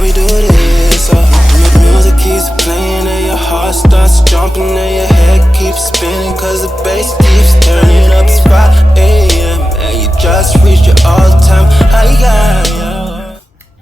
how we do this. The music keeps playing and your heart starts jumping and your head keeps spinning, cause the bass keeps turning up. It's 5 a.m. and you just reached your all-time high.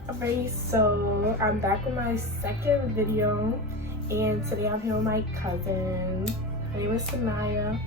Alright, so I'm back with my second video, and today I'm here with my cousin. Her name is Sanaya,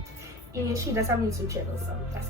and she does have a YouTube channel, so that's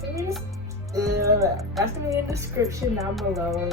gonna be in the description down below.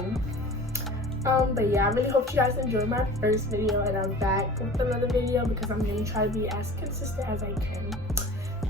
But yeah, I really hope you guys enjoyed my first video, and I'm back with another video because I'm gonna try to be as consistent as I can.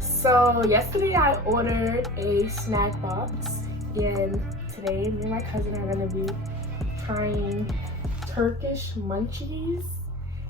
So yesterday I ordered a snack box, and today me and my cousin are gonna be trying Turkish munchies.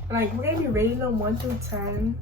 And like, we're gonna be rating them 1 through 10.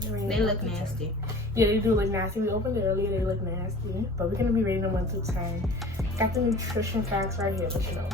They look nasty. Yeah, they do look nasty. We opened it earlier, they look nasty. But we're gonna be rating them 1 through 10. Got the nutrition facts right here, but you know,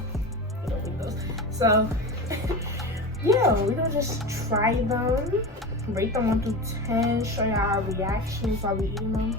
we don't read those. So yeah, we're gonna just try them, rate them 1 through 10, show you our reactions while we eating them.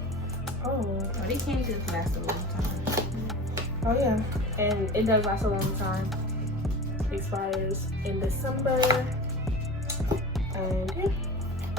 Oh, They can't just last a long time. oh yeah, and it does last a long time. Expires in December. And yeah,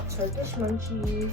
Turkish munchies.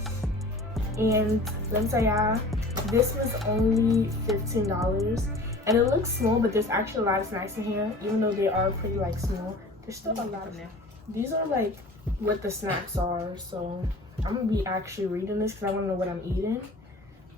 And let me tell y'all, this was only $15, and it looks small, but there's actually a lot of snacks in here. Even though they are pretty like small, there's still a lot of them. These are like what the snacks are, so I'm gonna be actually reading this because I want to know what I'm eating.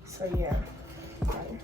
So yeah, okay.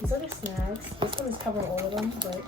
These are the snacks. This one is covering all of them, but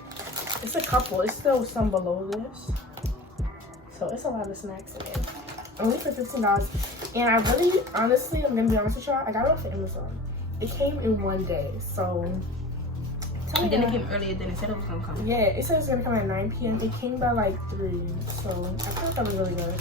it's a couple. It's still some below this, so it's a lot of snacks in there. Only for $15. And I really, honestly, I'm gonna be honest with y'all, I got it off of Amazon. It came in one day, so. And then it came earlier than it said it was gonna come. Yeah, it said it was gonna come at 9 p.m. It came by like 3, so I thought that was really good.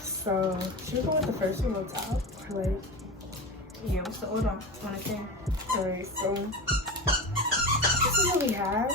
So, should we go with the first one on top? Like, Yeah, what's the order when it came? alright, so. This is what we have.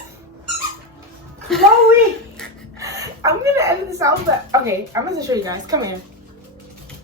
Chloe! I'm gonna edit this out, but okay, I'm gonna show you guys. Come here.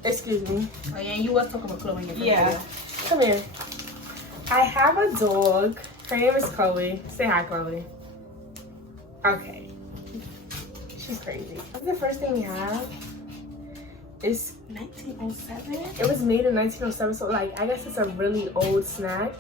Excuse me. Oh yeah, you was talking about Chloe in your first Yeah. video. Come here. I have a dog. Her name is Chloe. Say hi, Chloe. Okay. She's crazy. The first thing we have is 1907? it was made in 1907, so like I guess it's a really old snack.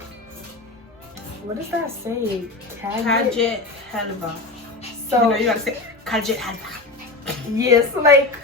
What does that say? Kajet halva. So You know, you gotta say Kajet halva. yes, like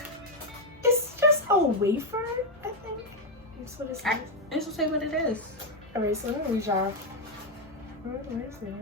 it's just a wafer, I think. That's what it says. It's to say what it is. Alright, so let me read y'all. Where is it?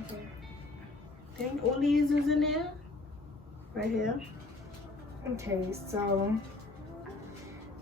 Okay. I think all these is in there. Right here. Okay, so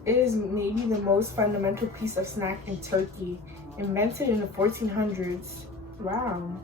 it is maybe the most fundamental piece of snack in Turkey, invented in the 1400s. Wow.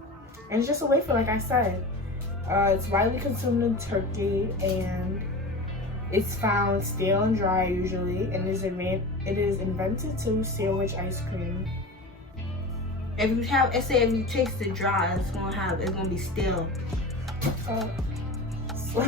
And it's just a wafer, like I said. It's widely consumed in Turkey, and it's found stale and dry usually, and it is invented to sandwich ice cream. If you taste it dry, it's gonna be stale. So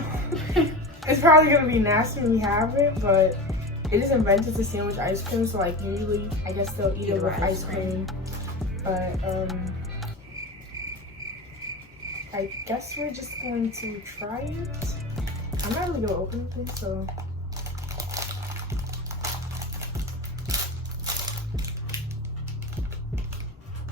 it's probably gonna be nasty when we have it, but it is invented to sandwich ice cream, so like usually I guess they'll eat it with ice cream. But I guess we're just going to try it. I'm not really gonna open it, so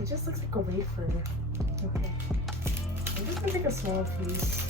it just looks like a wafer. Okay. I'm just gonna take a small piece.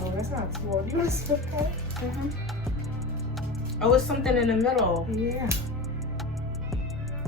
Oh, that's not small. Do you want to split that? Oh, it's something in the middle. Yeah.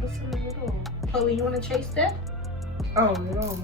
What's in the middle? Chloe, you wanna chase that? Oh no.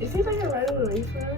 Is it like a regular wafer?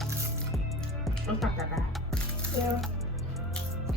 It's not that bad. Yeah.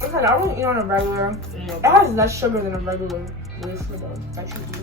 Okay, I don't eat on a regular. Yeah. It has less sugar than a regular wafer though. That should be.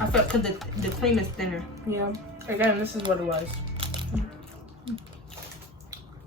I felt because the cream is thinner. Yeah. Again, this is what it was.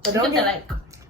But don't get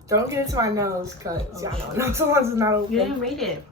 into my nose, cause y'all know sometimes it's not okay. You didn't rate it.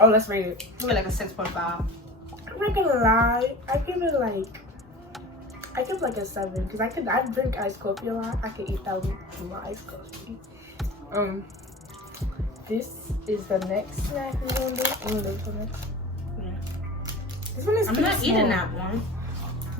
Oh, let's rate it. Give it like a 6.5. I'm not gonna lie. I give like a 7 because I drink iced coffee a lot. I could eat that with my iced coffee. This is the next snack we're gonna do. I'm gonna do it for next. Yeah. This one is I'm not eating that one.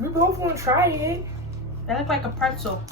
We both want to try it. They look like a pretzel.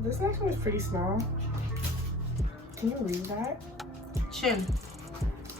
This next one is pretty small. Can you read that? Chin.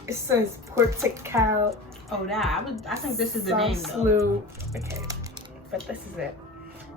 It says portical. Oh, that. I think this is the name though. Okay, but this is it.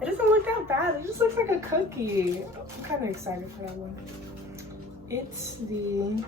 It doesn't look that bad. It just looks like a cookie. I'm kind of excited for that one. It's the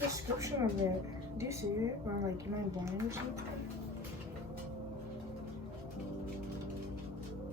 description of it. Do you see it? Or like, am I blind or something?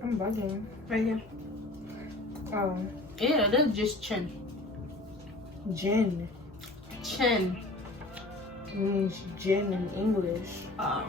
I'm bugging. Right here. Oh. Yeah, this is just chin. Gin. Chin. Means gin in English. Oh.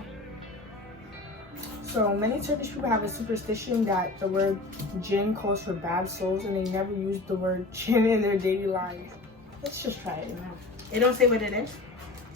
So many Turkish people have a superstition that the word jinn calls for bad souls, and they never use the word jinn in their daily lives. Let's just try it now. It don't say what it is?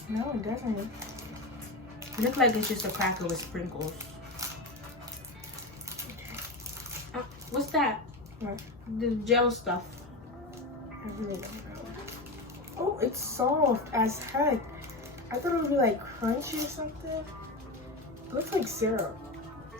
No, it doesn't. It looks like it's just a cracker with sprinkles. What's that? What? The gel stuff. I really don't know. Oh, it's soft as heck. I thought it would be like crunchy or something. It looks like syrup.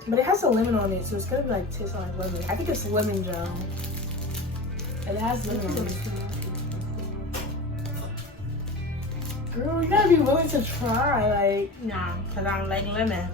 But it has a lemon on it, so it's gonna be like taste like lemon. I think it's lemon gel. It has lemon on it. Girl, you gotta be willing to try, like. Nah, because I don't like lemon.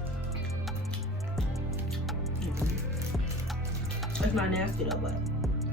It's not nasty though, but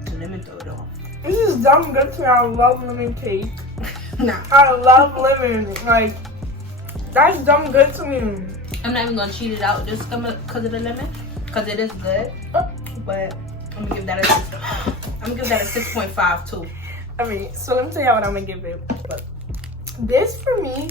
the lemon throw it off. This is dumb good to me. I love lemon cake. Nah. I love lemon. Like, that's dumb good to me. I'm not even gonna cheat it out just because of the lemon, because it is good. But I'm gonna give that a 6.5 too. I mean, so let me tell you what I'm gonna give it. But this for me,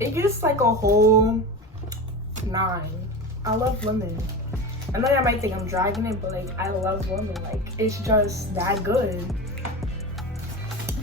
it gets like a whole 9. I love lemon. I know y'all might think I'm dragging it, but like I love lemon. Like it's just that good.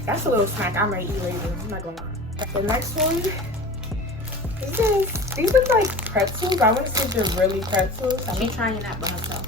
That's a little snack I might eat later. I'm not gonna lie. The next one is this. These look like pretzels. I want to say they're really pretzels. She's trying that by herself.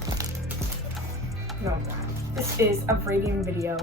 No, I'm not. This is a Bradian video.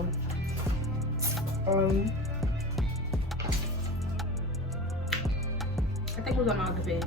I think we're gonna on the page.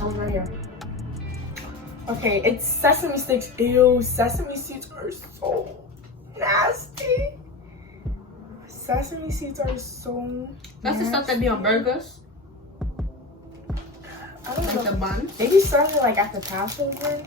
Oh, right here. Okay, it's sesame sticks. Ew, sesame seeds are so nasty. Sesame seeds are so That's the stuff that be on burgers. I don't Like know. the buns. They be selling it like at the Passover.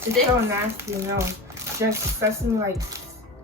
Is It's it? so nasty, no. Just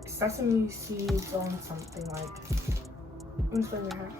sesame seeds on something like. Let me split it in half.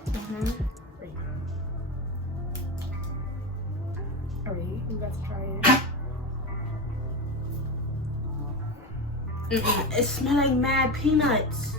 Wait. Alright, we got to try it. It smells like mad peanuts.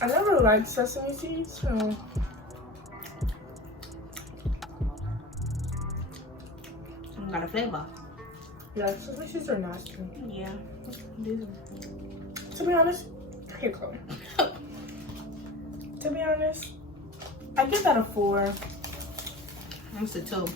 I never liked sesame seeds, so. Got a flavor. Yeah, sesame seeds are nasty. Yeah. To be honest, here, Chloe. To be honest, I give that a 4. Almost a 2.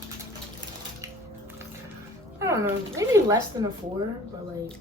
I don't know, maybe less than a 4, but like,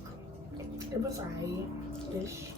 it was alright-ish.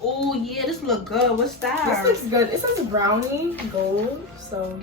Oh yeah, this look good. What's that? This looks good. It says brownie gold, so.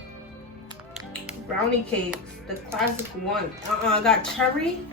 Brownie cakes, the classic one. I got cherry.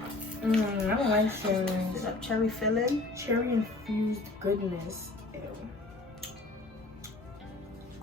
I don't like cherry. Is that cherry filling? Cherry infused goodness. Ew.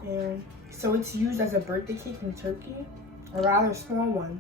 And so it's used as a birthday cake in Turkey, a rather small one,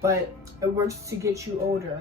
but it works to get you older.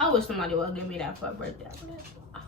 I wish somebody would give me that for a birthday.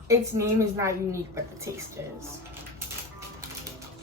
Its name is not unique, but the taste is.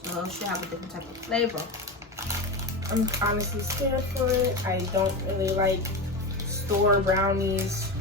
So it should have a different type of flavor. I'm honestly scared for it. I don't really like store brownies.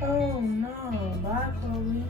Oh no, bye Chloe.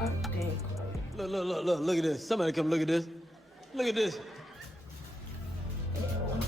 Oh dang Chloe. Look at this. Somebody come look at this. Look at this. Ew.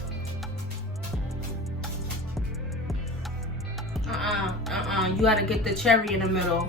You gotta get the cherry in the middle.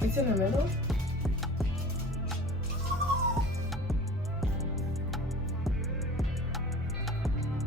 It's in the middle?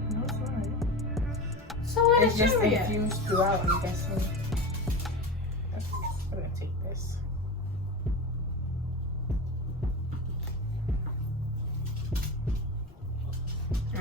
No, it's not. So what It's is just cherry at? infused throughout, I'm guessing. I'm gonna take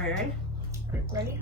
Alright. Ready?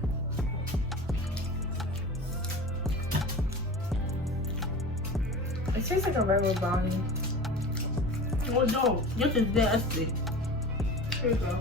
It tastes like a regular brownie. Oh no, this is nasty. Here you go.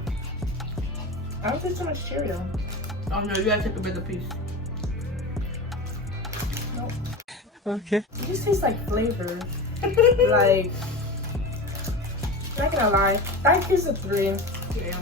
I don't taste so much Cheerio. Oh no, you gotta take a bigger piece. Nope. Okay. It just tastes like flavor. Like, not gonna lie, that is a 3. Yeah.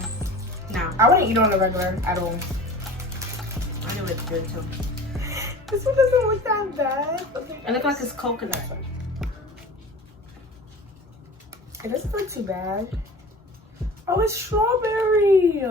Nah, I wouldn't eat it on a regular at all. I knew it's good too. This one doesn't look that bad. It looks like it's coconut. It doesn't look too bad. Oh, it's strawberry.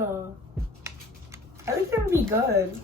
I think that would be good.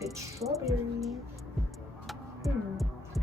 It's strawberry.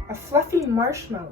A fluffy marshmallow.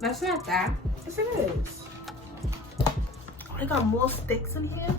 That's not that. Yes, it is. Oh, they got more sticks in here.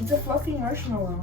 It's a fluffy marshmallow.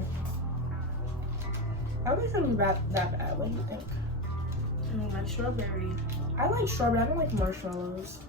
I don't think it's gonna be that bad. What do you think? I don't like strawberry. I like strawberry. I don't like marshmallows.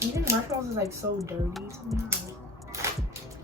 You think marshmallows is like so dirty to me?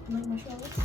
You like marshmallows?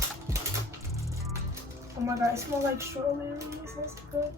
Oh my god, it smells like strawberries. That's good.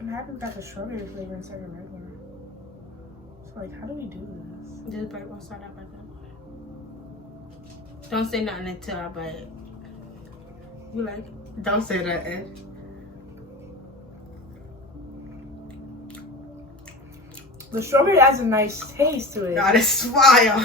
I'm happy we got the strawberry flavor instead of regular. So like, how do we do this? Just bite one side, I bite that one. Don't say nothing until I bite it. You like it? Don't say nothing. The strawberry has a nice taste to it. God, it's fire.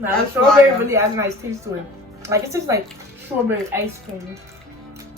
The strawberry really has a nice taste to it. Like, it tastes like strawberry ice cream.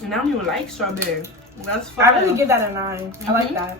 And I don't even like strawberry. That's fire. I really give that a 9. I like that.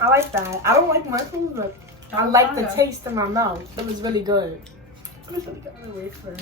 I like that. I don't like marshmallows, but I like the taste in my mouth. It was really good. Let me put the other wafer.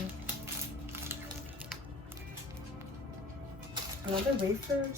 Another wafer?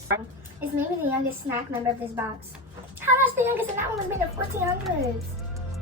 Is maybe the youngest snack member of this box. How that's the youngest, and that one was made in 1400s.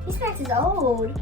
These snacks is old.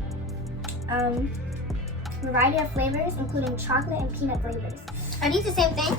Variety of flavors, including chocolate and peanut flavors. Are these the same thing?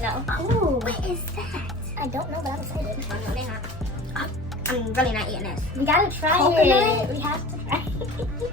No. Ooh, what is that? I don't know, but I'm excited. Oh no, they're not. I'm really not eating this. We gotta try it. We have to try it.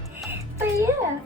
But yeah,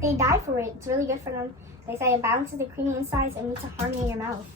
they die for it. It's really good for them. They say it balances the creamy insides and leads to harmony in your mouth.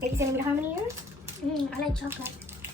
Think it's gonna be harmony in yours? I like chocolate.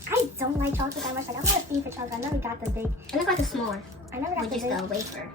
I don't like chocolate that much. Like, I'm not a fiend for chocolate. I never got the big. It looks like a s'more. I never got the big. Just a wafer.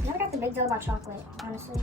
I never got the big deal about chocolate, honestly.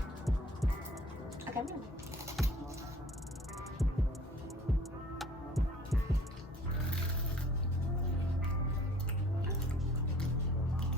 Okay.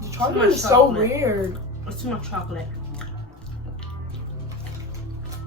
The chocolate is so weird. It's too much chocolate.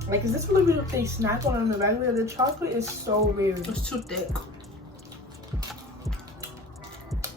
Like, is this what they snack on the regular? The chocolate is so weird. It's too thick.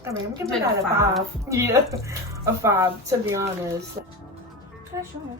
I mean, I'm giving that a 5. Yeah, a 5, to be honest. Not sure.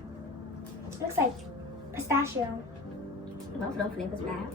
It looks like pistachio. Well, no flavor's bad.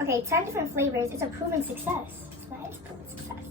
Okay, 10 different flavors. It's a proven success. Right? It's proven success.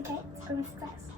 Okay, it's proven success.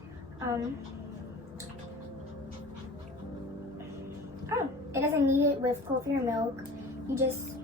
Oh, it doesn't need it with coffee or milk. You just,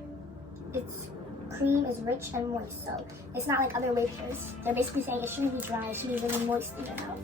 its cream is rich and moist, so it's not like other wafers. They're basically saying it shouldn't be dry, it should be really moist in your mouth.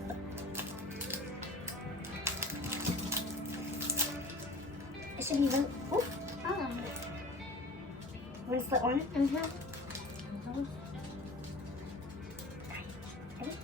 It should be really, ooh, oh. We're gonna split one? Mm-hmm. Ready?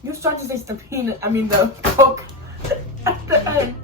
You start to taste the peanut, the Coke at the end.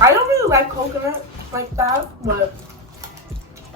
I don't really like coconut like that, but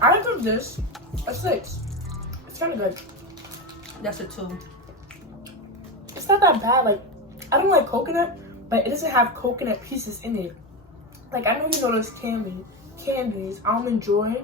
I give this a 6. It's kind of good. That's a 2. It's not that bad. Like, I don't like coconut, but it doesn't have coconut pieces in it. Like, I know you know those candies, Almond Joy.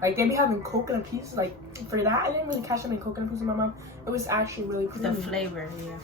Like, they be having coconut pieces. Like, for that, I didn't really catch any coconut pieces in my mouth. It was actually really creamy. The flavor, yeah.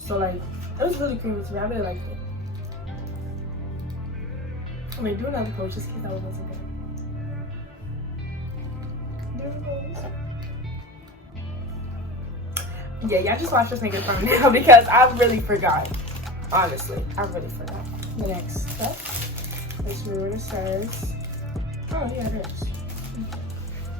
So, like, it was really creamy to me. I really liked it. I mean, do another coach just in case that wasn't good. There it goes. Yeah, y'all just watch us make it fun now because I really forgot. Honestly, I really forgot. The next step. Let's see what it says. Oh yeah, it is.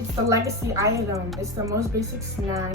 It's the legacy item. It's the most basic snack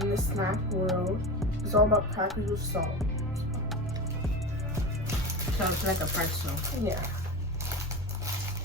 in the snack world. It's all about crackers with salt. So it's like a pretzel. Yeah.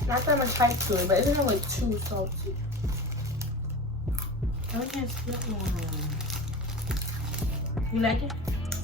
Not that much hype to it, but isn't it like too salty? Oh, yes, that one. You like it?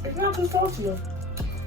It's not too salty.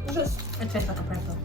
It's just, It tastes like a pretzel.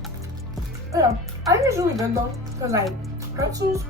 yeah. I think it's really good though, cause like pretzels,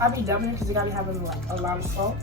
I be dubbing because you gotta have like a lot of salt.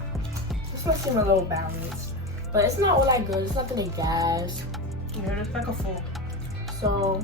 This one seem a little balanced, but it's not all that good. It's nothing to gas. Yeah, it's like a full. So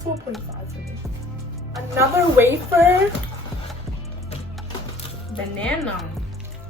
4.5 for me. Another wafer. Banana.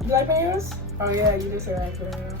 You like bananas? Oh yeah, you did say like banana.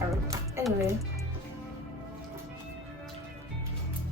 Alright. Anyway.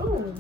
Ooh.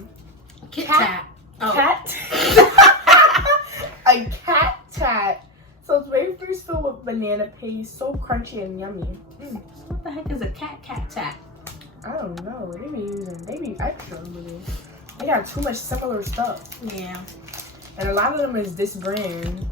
Kit Cat. Kat. Oh. Cat. A cat tat. So it's wafers filled with banana paste, so crunchy and yummy. So what the heck is a cat tat? I don't know. They be extra really. They got too much similar stuff. Yeah. And a lot of them is this brand.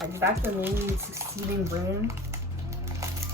Like that's the main succeeding brand.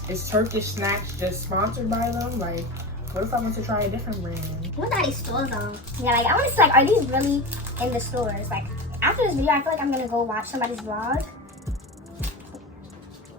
Is Turkish Snacks just sponsored by them? Like, what if I want to try a different brand? What are these stores on? Yeah, like I want to see like, are these really in the stores? Like after this video, I feel like I'm gonna go watch somebody's vlog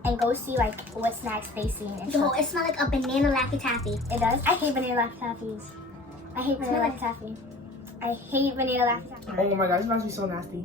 and go see like what snacks they seen. And Yo, it smells like a banana Laffy Taffy. it does. I hate vanilla Laffy Taffies. I hate vanilla Laffy Taffy. I hate vanilla Laffy Taffy. Oh my gosh, it's about to be so nasty.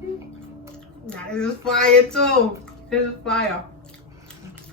Nah, this is fire too. This is fire.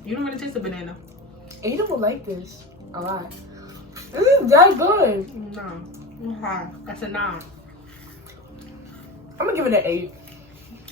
You don't really taste the banana. Ada will like this a lot. This is that good. No. Okay. That's a 9. I'm gonna give it an 8.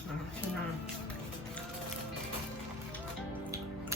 That's a 9.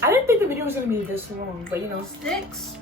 I didn't think the video was gonna be this long, but you know, 6.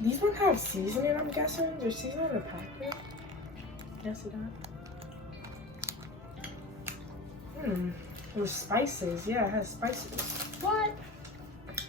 these ones have seasoning, I'm guessing. There's seasoning in the packet. Yes, it does. With spices. Yeah, it has spices. What?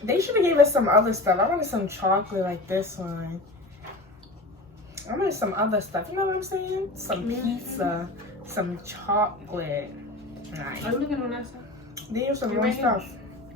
They should have gave us some other stuff. I wanted some chocolate like this one. I wanted some other stuff. You know what I'm saying? Some pizza, some chocolate. Nice. Are you looking on that side? They have some You more right here.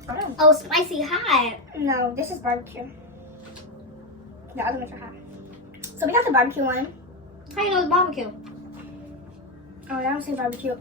stuff. Oh, spicy hot. No, this is barbecue. The other ones are hot. So we got the barbecue one. How you know it's barbecue? Oh, I don't see barbecue.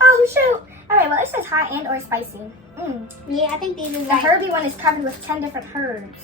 Oh shoot! Alright, well it says hot and or spicy. Yeah, I think these is The like herby one is covered with 10 different herbs.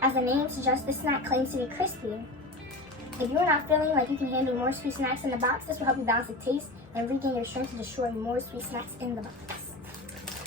As the name suggests, this snack claims to be crispy. If you are not feeling like you can handle more sweet snacks in the box, this will help you balance the taste and regain your strength to destroy more sweet snacks in the box.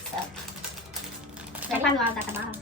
So, I probably know I was at the bottom.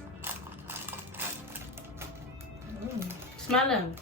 Smell them.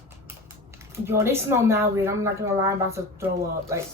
Yo, they smell mad weird. I'm not gonna lie, I'm about to throw up. Like,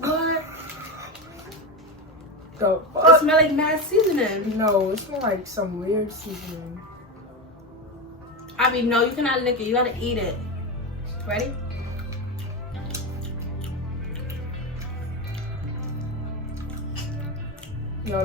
What? go. It smell like mad seasoning. No, it smells like some weird seasoning. I mean, no, you cannot lick it. You gotta eat it. Ready? Yo,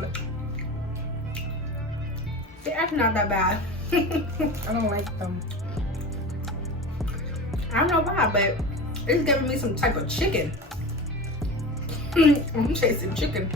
They're actually not that bad. I don't like them. I don't know why, but it's giving me some type of chicken. I'm tasting chicken.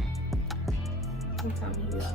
What time is it?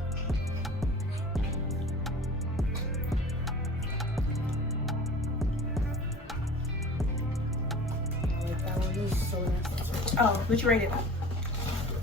I like that one. This is so nasty. Oh, which rated?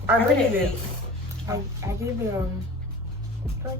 I rated rated it. 8. I gave it like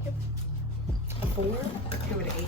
a 4. Give it an 8.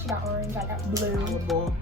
She got orange, I got blue. Olive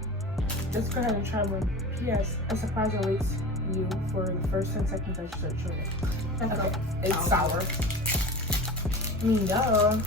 Let's go ahead and try one. Yes, a surprise awaits you for the first 10 seconds I start showing it. Let's Okay, go. it's sour. I mean, duh.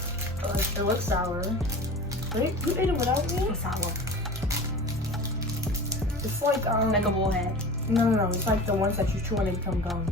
It looks sour. Wait, you ate it without me? It's sour. It's like Like a bullhead. no. It's like the ones that you chew and they become gum.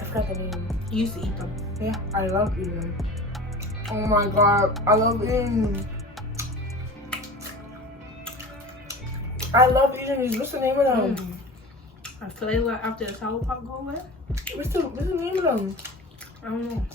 I forgot the name. You used to eat them. Yeah, I love eating them. Oh my god, I love eating. I love eating these. What's the name of them? I feel like after the sour pop go away. What's the name of them? I don't know.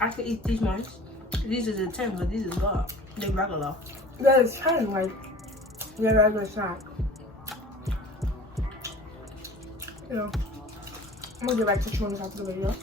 I could eat these ones. These is a 10, but these is good. They regular. That is 10, like, yeah, regular snack. You know, I'm gonna get back to chewing this after the video.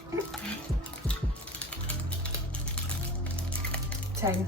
10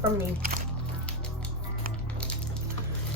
from me.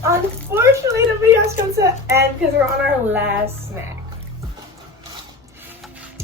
Unfortunately, the video's come to an end because we're on our last snack.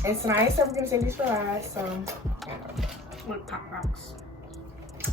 And tonight, so we're gonna save these for last, so. With Pop Rocks.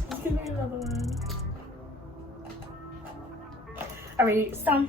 Let's give me another one. Alright, So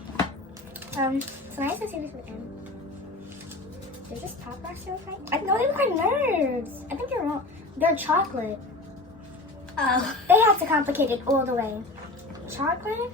nice to see this weekend. Is this Pop Rocks still okay? I know they look like nerds. I think you're wrong. They're chocolate. Oh, they have to complicate it all the way. Chocolate?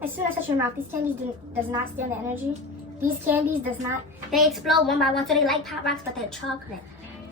As soon as I touch your mouth, these candies does not stand the energy. These candies does not. They explode one by one, so they like Pop Rocks, but they're chocolate.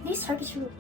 These Turkish fruit.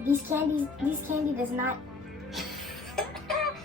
These candy does not.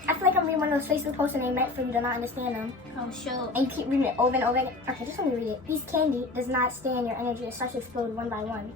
I feel like I'm reading one of those Facebook posts and they meant for you to not understand them. Oh, sure. And you keep reading it over and over again. Okay, just let me read it. These candy does not stand your energy. It starts to explode one by one.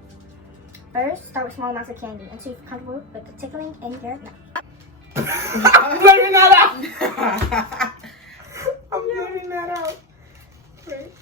First, start with small amounts of candy until you feel comfortable with the tickling in your mouth. I'm letting that out. I'm letting that out. Right.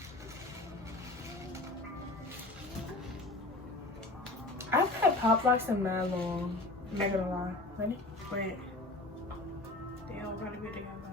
I've had Pop Rocks in mad long. I'm not gonna lie. Ready? Wait. They all gotta be together.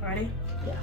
Ready? Yeah.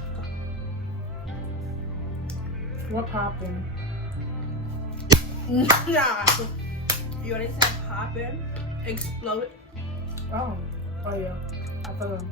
What poppin'? Nah. You already said poppin', explode. Oh. Oh yeah. I feel them.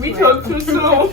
We took too soon. Oh,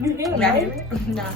you hear them, right? Nah.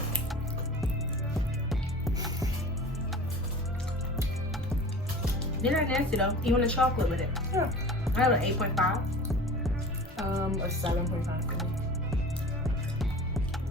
They're not nasty though. Even the chocolate with it. Yeah. I have an 8.5. A 7.5 for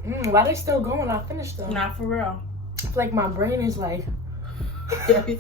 me. Why they still going? I finished them. Not for real. I feel like my brain is like.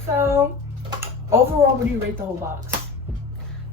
So, overall, what do you rate the whole box?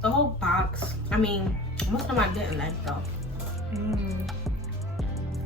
The whole box. I mean, most of them I didn't like though.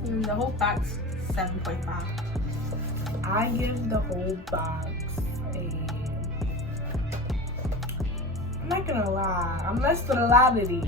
The whole box, 7.5. I give the whole box a. I'm not gonna lie. I messed with a lot of these.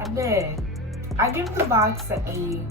I did. I give the box an 8.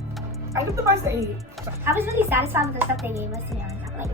I give the box an 8. I was really satisfied with the stuff they gave us, to be honest. Like,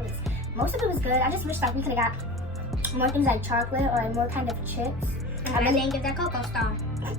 most of it was good. I just wish like we could have got more things like chocolate or like more kind of chips. And I didn't get that Cocoa Star.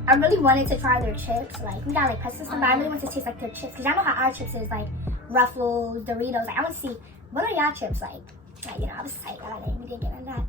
I really wanted to try their chips. Like, we got like pretzels and stuff, but I really want to taste like their chips. Because I know how our chips is like Ruffles, Doritos. Like, I want to see what are y'all chips like. Like, you know, I was like, we didn't get none of that.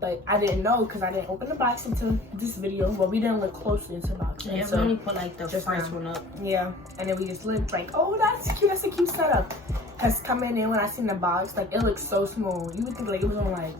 But I didn't know because I didn't open the box until this video. Well, we didn't look closely into the box. Yeah, so we only put like the just first now. one up. Yeah, and then we just looked like, oh, that's cute. That's a cute setup. Because coming in when I seen the box, like it looks so small. You would think like it was on like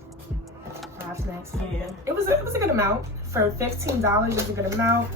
5 snacks. Yeah. It was a good amount for $15. It's a good amount.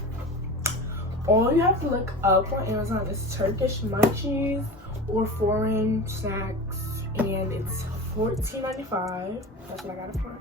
All you have to look up on Amazon is Turkish Munchies or foreign snacks, and it's $14.95. That's what I got it for.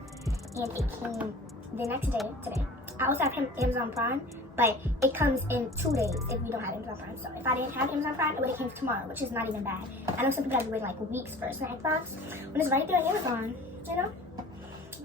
And it came the next day, today. I also have Amazon Prime, but it comes in 2 days if we don't have Amazon Prime. So if I didn't have Amazon Prime, it would have came tomorrow, which is not even bad. I know some people have to wait like weeks for a snack box when it's right there on Amazon, you know?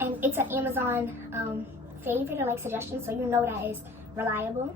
And it's an Amazon favorite or like suggestion, so you know that is reliable.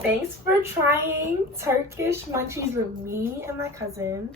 Thanks for trying Turkish Munchies with me and my cousin.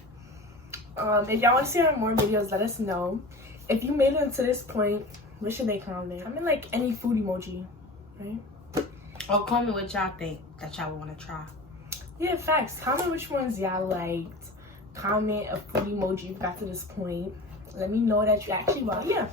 If y'all want to see our more videos, let us know. If you made it to this point, what should they comment? I mean, like any food emoji, right? Or comment what y'all think that y'all would want to try. Yeah, facts. Comment which ones y'all liked. Comment a food emoji if you got to this point. Let me know that you actually well. Yeah.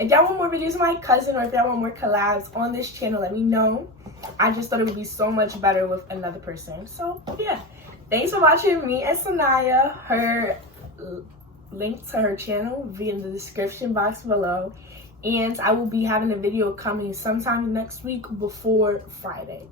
If y'all want more videos of my cousin or if y'all want more collabs on this channel, let me know. I just thought it would be so much better with another person. So, yeah. Thanks for watching me and Sanaya. Her link to her channel will be in the description box below. And I will be having a video coming sometime next week before Friday.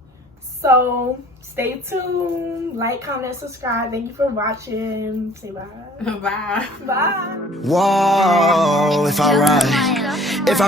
So, stay tuned. Like, comment, subscribe. Thank you for watching. Say bye. Bye. Bye. Whoa, if I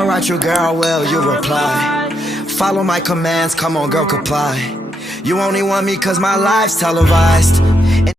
write you, girl, well, you reply. Follow my commands, come on, girl, comply. You only want me cause my life's televised.